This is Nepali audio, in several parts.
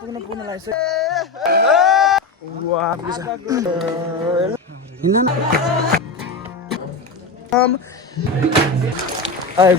पुग्न लाग्छ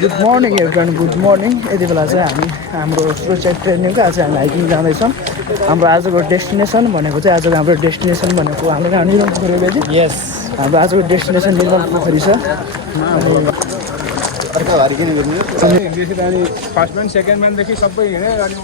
good morning everyone good morning यति बेला चाहिँ हामी हाम्रो सुरक्षा ट्रेनिङको आज हामी हाइकिङ जाँदैछौँ हाम्रो आजको डेस्टिनेसन भनेको चाहिँ आजको हाम्रो डेस्टिनेसन भनेको हाम्रो निर्मल पोखरी बेजी यस हाम्रो आजको डेस्टिनेसन निर्मल पोखरी छ फर्स्ट म्यान सेकेन्ड म्यानदेखि सबै हिँड्यो अनि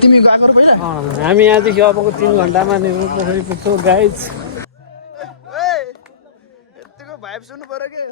तिमी गएको र पहिला हामी यहाँदेखि अबको 3 घण्टामा निर्मल पोखरी पुग्छौँ गाइज यतिको भाइब सुन्नु पर्यो कि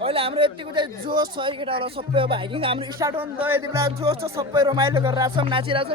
अहिले हाम्रो यतिको चाहिँ जोस छ केटाहरू सबै अब हाइकिङ हाम्रो स्टार्ट हुनु त यति बेला जोस छ सबै रमाइलो गरेर छौँ नाचिरहेको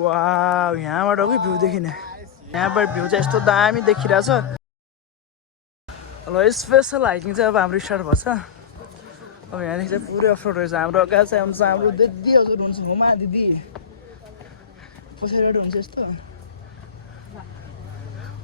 वाउ यहाँबाट कि भ्यू देखिने यहाँबाट भ्यू चाहिँ यस्तो दामी देखिरहेछ ल स्पेसल हाइकिङ चाहिँ अब हाम्रो स्टार्ट भएछ अब यहाँदेखि चाहिँ पुरै अफरोड रहेछ हाम्रो अगाडि चाहिँ हुन्छ हाम्रो दिदी हजुर हुन्छ होमा दिदी पछाडि हुन्छ यस्तो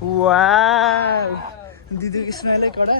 वाउ दिदीको स्माइलै कडा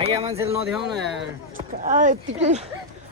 आगे मान्छेले नदेखाउन यार यत्तिकै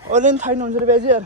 अहिले पनि थाहा हुन्छ बेजी यार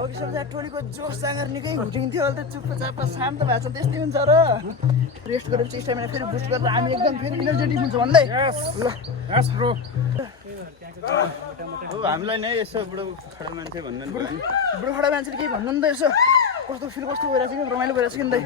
अघि सब टोलीको जोस जाँगर निकै घुटिन्थ्यो अहिले त चुप्पो चाप्पा शान्त भएको छ त्यस्तै हुन्छ र रेस्ट गरेपछि स्टामिना फेरि बुस्ट गरेर हामी एकदम फेरि इनर्जेटिक हुन्छ भन्दै ल यस ब्रो हामीलाई नै यसो बुढो खडा मान्छे भन्नु नि बुढो खडा मान्छेले केही भन्नु नि त यसो कस्तो फिल कस्तो भइरहेछ कि रमाइलो भइरहेछ कि नि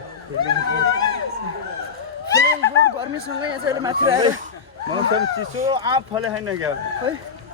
बोर्ड गर्मीसँगै यहाँ चाहिँ अहिले माथि आएर मौसम चिसो आँप फले छैन क्या है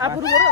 आँप रुख र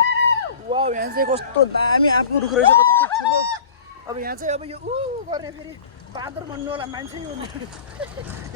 वाउ यहाँ चाहिँ कस्तो दामी आँपको रुख रहेछ कति ठुलो अब यहाँ चाहिँ अब यो ऊ गर्ने फेरि बाँदर भन्नु होला मान्छे हो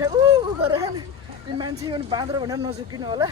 यहाँ ऊ गरेर नि मान्छे हो नि बाँदर भनेर नझुकिनु होला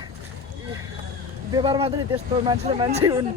व्यवहार मात्रै त्यस्तो मान्छे र मान्छे हुन्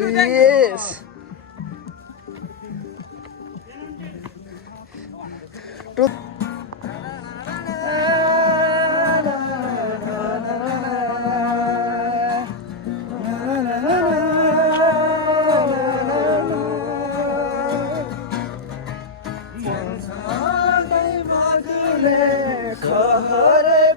Yes.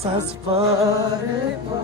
सास परेपछि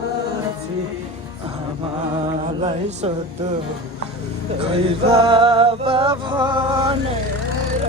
आमालाई सोध्नु खै बाबा भनेर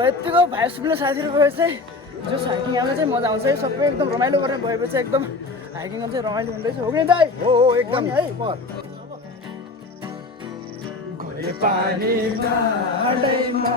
यतिको भाइ सुन्ने साथीहरू भए चाहिँ जो हाइकिङ आउनु चाहिँ मजा आउँछ है सबै एकदम रमाइलो गर्ने भएपछि एकदम हाइकिङ चाहिँ रमाइलो हुँदैछ हो कि दाइ हो एकदम है घोडे पानी डाँडैमा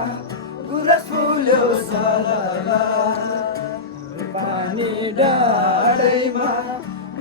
गुराँस फुल्यो सलला पानी डाँडैमा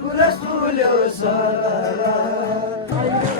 गुराँस फुल्यो सलला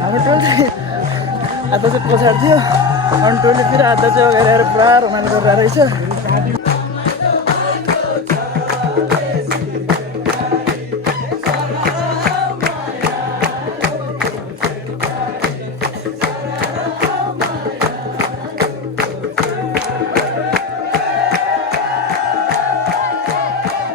हाम्रो टोल चाहिँ आधा चाहिँ पछाडि थियो अनि टोली फेरि आधा चाहिँ अगाडि आएर पुरा रमाइलो गरेर रहेछ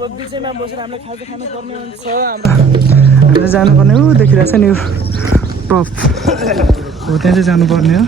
अब बिचैमा बसेर हामीलाई खाजा खानुपर्ने हुन्छ हाम्रो जानुपर्ने हो देखिरहेछ नि टप हो त्यहाँ चाहिँ जानुपर्ने हो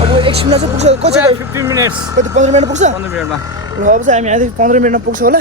अब एकछिनमा चाहिँ पुग्छ कति 15 मिनट्स कति 15 मिनट पुग्छ 15 मिनटमा ल अब चाहिँ हामी यहाँदेखि 15 मिनटमा पुग्छ होला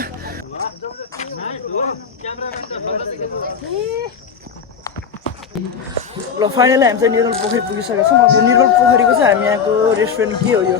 ल फाइनली हामी चाहिँ निर्मल पोखरी पुगिसकेका छौँ अब निर्मल पोखरीको चाहिँ हामी यहाँको रेस्टुरेन्ट के हो यो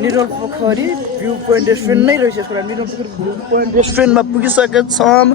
निर्मल पोखरी भ्यू पोइन्ट रेस्टुरेन्ट नै रहेछ यसको निर्मल पोखरी भ्यू पोइन्ट रेस्टुरेन्टमा पुगिसकेका छौँ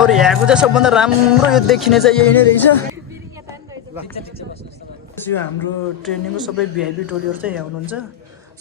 और यहाँको चाहिँ सबभन्दा राम्रो यो देखिने चाहिँ यही नै रहेछ यो हाम्रो ट्रेनिङको सबै भिआइपी टोलीहरू चाहिँ यहाँ हुनुहुन्छ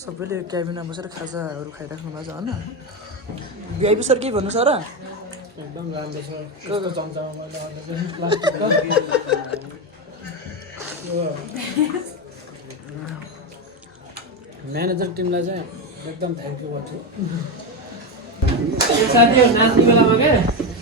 सबैले क्याबिनमा बसेर खाजाहरू खाइराख्नु भएको छ होइन भिआइपी सर के भन्नु छ र एकदम राम्रो छ कस्तो चम्चामा मैले प्लास्टिकको म्यानेजर टिमलाई चाहिँ एकदम थ्याङ्क यू गर्छु साथीहरू नाच्ने बेलामा क्या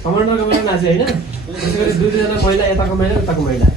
कमान्डरको बेला नाच्यो होइन त्यसै गरी 2-2 जना महिला यताको महिला उताको महिला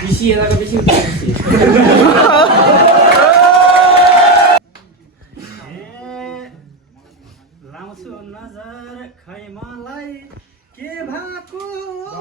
पिसी यताको पिसी उताको पिसी लाउँछु नजर खै मलाई के भएको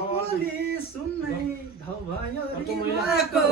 बोली सुन्नै घाउ भयो रिवाको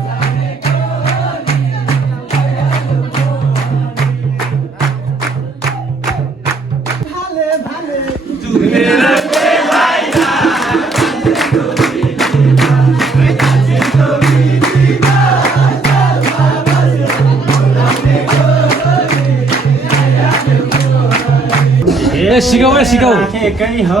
सिकाऊ राखेकै हौ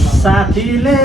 साथीले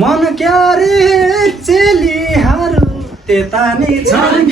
मन क्यारे चेलीहरू त्यता नि छन्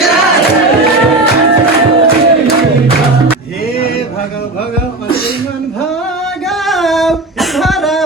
हे भगौ भगौ अझै मन भगाऊ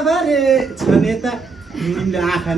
भरे छने त तिमीले आँखा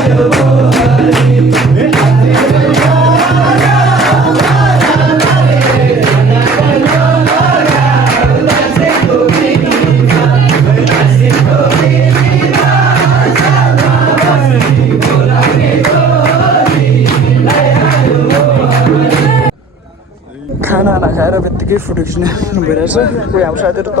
खाना खाएर बित्तिकै फोटो खिच्ने भइरहेछ कोही हाम्रो साथीहरू त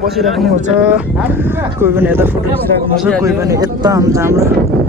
बसिराख्नु हुन्छ कोही पनि यता फोटो खिचिरहेको हुन्छ कोही पनि यता हुन्छ हाम्रो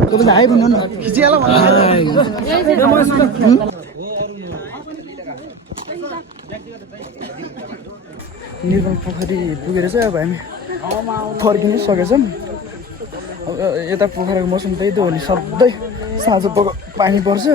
कोही पनि हाई भन्नु न खिचिहाल निर्मल पोखरी पुगेर चाहिँ अब हामी फर्किनु सकेछौँ अब यता पोखराको मौसम त्यही त हो नि सधैँ साँझ पानी पर्छ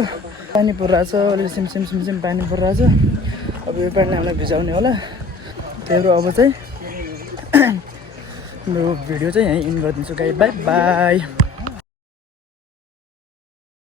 पानी परिरहेछ अलिक सिमसिम पानी परिरहेछ अब यो पानीले हामीलाई भिजाउने होला त्यही भएर अब चाहिँ मेरो भिडियो चाहिँ यहीँ इन गरिदिन्छु गाई बाई बाई